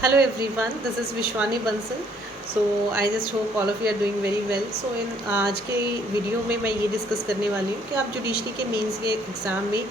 Hello everyone, this is Vishwani Bansal. So I just hope all of you are doing very well. So in आज के video में मैं ये discuss करने वाली हूँ कि आप जुडिशरी के मेंस के एग्ज़ाम में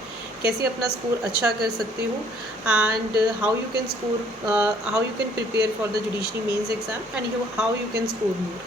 कैसे अपना स्कोर अच्छा कर सकते हो and how you can prepare for the judiciary mains exam and how you can score more.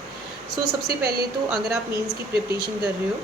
So सबसे पहले तो अगर आप मेंस की प्रिपरेशन कर रहे हो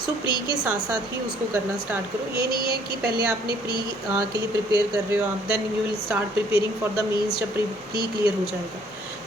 सो प्री के साथ साथ ही उसको करना स्टार्ट करो. ये नहीं है कि पहले आपने प्री के लिए प्रिपेयर कर रहे हो आप, then you will start preparing for the mains जब प्री क्लियर हो जाएगा.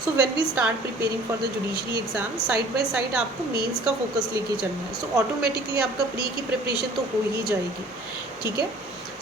So when we start preparing for the judiciary exam, side by side आपको मेंस का फोकस लेके चलना है. सो ऑटोमेटिकली आपका प्री की प्रिपरेशन तो हो ही जाएगी. ठीक है.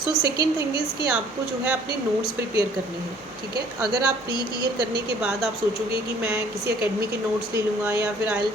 सो सेकेंड थिंग इज़ कि आपको जो है अपने नोट्स प्रिपेयर करने हैं. ठीक है. अगर आप प्री क्लियर करने के बाद आप सोचोगे कि मैं किसी अकेडमी के नोट्स ले लूँगा या फिर I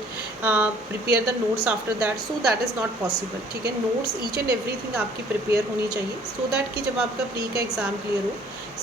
prepare the notes after that, so that is not possible. ठीक है. नोट्स ईच एंड एवरीथिंग आपकी प्रिपेयर होनी चाहिए सो दैट कि जब आपका प्री का एग्ज़ाम क्लियर हो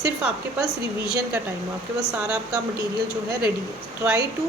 सिर्फ आपके पास रिवीजन का टाइम हो, आपके पास सारा आपका मटेरियल जो है रेडी हो. Try to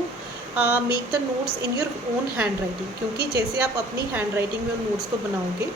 make the notes in your own handwriting, क्योंकि जैसे आप अपनी हैंड राइटिंग में उन नोट्स को बनाओगे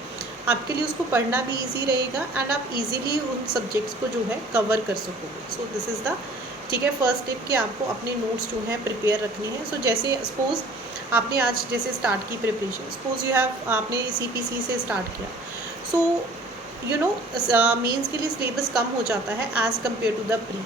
आपके लिए उसको पढ़ना भी इजी रहेगा एंड आप इजीली उन सब्जेक्ट्स को जो है कवर कर सकोगे. सो दिस इज़ द ठीक है फर्स्ट टिप कि आपको अपने नोट्स जो हैं प्रिपेयर रखनी है. सो जैसे सपोज़ आपने आज जैसे स्टार्ट की प्रिपरेशन, सपोज़ यू हैव आपने CPC से स्टार्ट किया. सो यू नो मेंस के लिए सिलेबस कम हो जाता है as compare to the pre.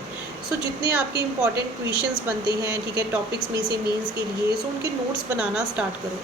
So जितने आपके इंपॉर्टेंट क्वेश्चंस बनते हैं, ठीक है, टॉपिक्स में से मेंस के लिए, सो उनके नोट्स बनाना स्टार्ट करो.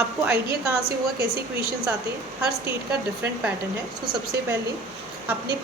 आपको आइडिया कहाँ से होगा कैसे क्वेश्चंस आते हैं? हर स्टेट का डिफरेंट पैटर्न है. सो सबसे पहले अपने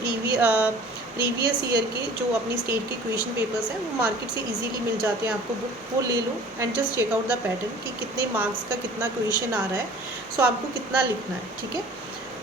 प्रीवियस ईयर के जो अपनी स्टेट के क्वेश्चन पेपर्स हैं वो मार्केट से इजीली मिल जाते हैं आपको, बुक वो ले लो and just check out the pattern कि कितने मार्क्स का कितना क्वेश्चन आ रहा है. सो आपको कितना लिखना है. ठीक है.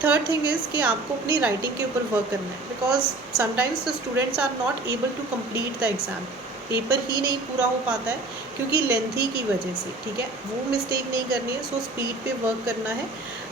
थर्ड थिंग इज़ कि आपको अपनी राइटिंग के ऊपर वर्क करना है, because sometimes the students are not able to complete the exam. Paper ही नहीं पूरा हो पाता है क्योंकि लेंथी की वजह से. ठीक है. वो मिस्टेक नहीं करनी है. सो स्पीड पे वर्क करना है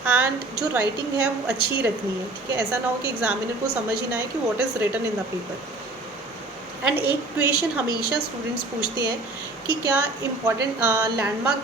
एंड जो राइटिंग है वो अच्छी रखनी है. ठीक है. ऐसा ना हो कि एग्जामिनर को समझ ही ना आए कि what is written in the paper. And एक क्वेश्चन हमेशा स्टूडेंट्स पूछते हैं कि क्या इम्पॉर्टेंट लैंडमार्क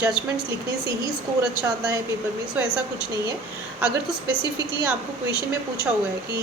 जजमेंट्स लिखने से ही स्कोर अच्छा आता है पेपर में. सो ऐसा कुछ नहीं है. अगर तो स्पेसिफिकली आपको क्वेश्चन में पूछा हुआ है कि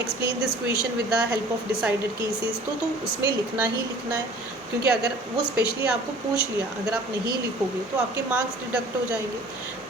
explain this question with the help of decided cases, तो उसमें लिखना ही लिखना है. क्योंकि अगर वो स्पेशली आपको पूछ लिया, अगर आप नहीं लिखोगे तो आपके मार्क्स डिडक्ट हो जाएंगे.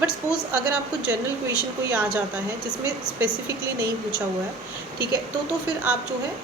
बट सपोज अगर आपको जनरल क्वेश्चन कोई आ जाता है जिसमें स्पेसिफिकली नहीं पूछा हुआ है, ठीक है, तो फिर आप जो है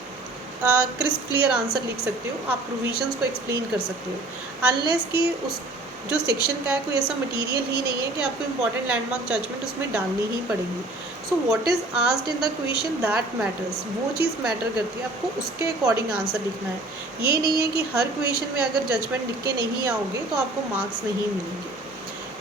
क्रिस्प क्लियर आंसर लिख सकते हो. आप प्रोविजंस को एक्सप्लेन कर सकते हो. अनलेस कि उस जो सेक्शन का है कोई ऐसा मटेरियल ही नहीं है कि आपको इंपॉर्टेंट लैंडमार्क जजमेंट उसमें डालनी ही पड़ेगी. So what is asked in the question that matters, वो चीज़ मैटर करती है. आपको उसके अकॉर्डिंग आंसर लिखना है. ये नहीं है कि हर क्वेश्चन में अगर जजमेंट लिख के नहीं आओगे तो आपको मार्क्स नहीं मिलेंगे.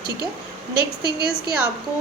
ठीक है. नेक्स्ट थिंग इज़ कि आपको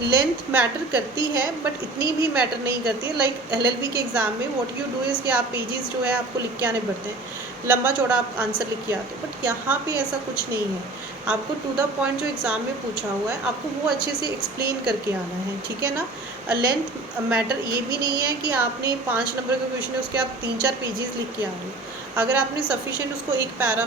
लेंथ मैटर करती है बट इतनी भी मैटर नहीं करती है. लाइक LLB के एग्ज़ाम में व्हाट यू डू इज़ कि आप पेजेस जो है आपको लिख के आने पड़ते हैं, लंबा चौड़ा आप आंसर लिख के आते हो. बट यहाँ पे ऐसा कुछ नहीं है. आपको टू द पॉइंट जो एग्ज़ाम में पूछा हुआ है आपको वो अच्छे से एक्सप्लेन करके आना है. ठीक है ना. लेंथ मैटर ये भी नहीं है कि आपने 5 नंबर का क्वेश्चन है उसके आप 3-4 पेजेस लिख के आ रहे हो. अगर आपने सफिशिएंट उसको एक पैरा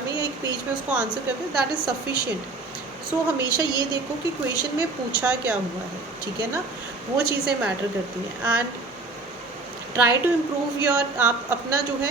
में या एक पेज में उसको आंसर कर दिया, दैट इज़ सफिशिएंट. सो हमेशा ये देखो कि क्वेश्चन में पूछा क्या हुआ है. ठीक है ना. वो चीज़ें मैटर करती हैं. And try to improve your, आप अपना जो है,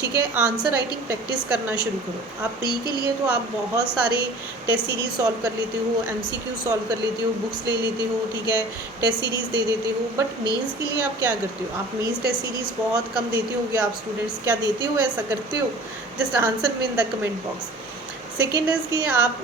ठीक है, आंसर राइटिंग प्रैक्टिस करना शुरू करो. आप प्री के लिए तो आप बहुत सारे टेस्ट सीरीज़ सॉल्व कर लेते हो, MCQ सॉल्व कर लेते हो, बुक्स ले लेते हो, ठीक है, टेस्ट सीरीज़ दे देते हो. बट मेंस के लिए आप क्या करते हो? आप मेंस टेस्ट सीरीज़ बहुत कम देते होगे. आप स्टूडेंट्स क्या देते हो, ऐसा करते हो? जस्ट आंसर में इन the comment box. Second is कि आप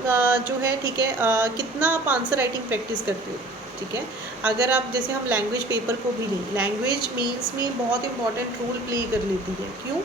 जो है, ठीक है, कितना आप आंसर राइटिंग प्रैक्टिस करते हो. ठीक है. अगर आप जैसे हम लैंग्वेज पेपर को भी लें, लैंग्वेज मीन्स में बहुत इंपॉर्टेंट रोल प्ले कर लेती है. क्यों?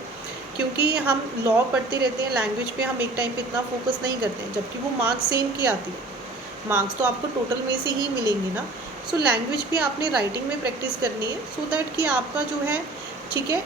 क्योंकि हम लॉ पढ़ते रहते हैं, लैंग्वेज पे हम एक टाइम पे इतना फोकस नहीं करते हैं, जबकि वो मार्क्स सेम की आती है. मार्क्स तो आपको टोटल में से ही मिलेंगे ना. सो लैंग्वेज भी आपने राइटिंग में प्रैक्टिस करनी है सो दैट कि आपका जो है, ठीक है,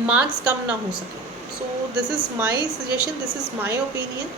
मार्क्स कम ना हो सके. So this is my suggestion, this is my opinion.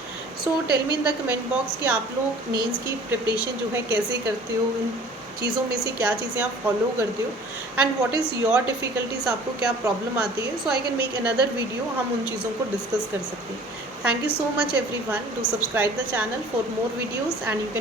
So tell me in the comment box कि आप लोग मेंस की प्रिपरेशन जो है कैसे करते हो, इन चीज़ों में से क्या चीज़ें आप फॉलो करते हो and what is your difficulties, आपको क्या प्रॉब्लम आती है. So I can make another video, हम उन चीज़ों को डिस्कस कर सकते हैं. Thank you so much everyone. Do subscribe the channel for more videos and you can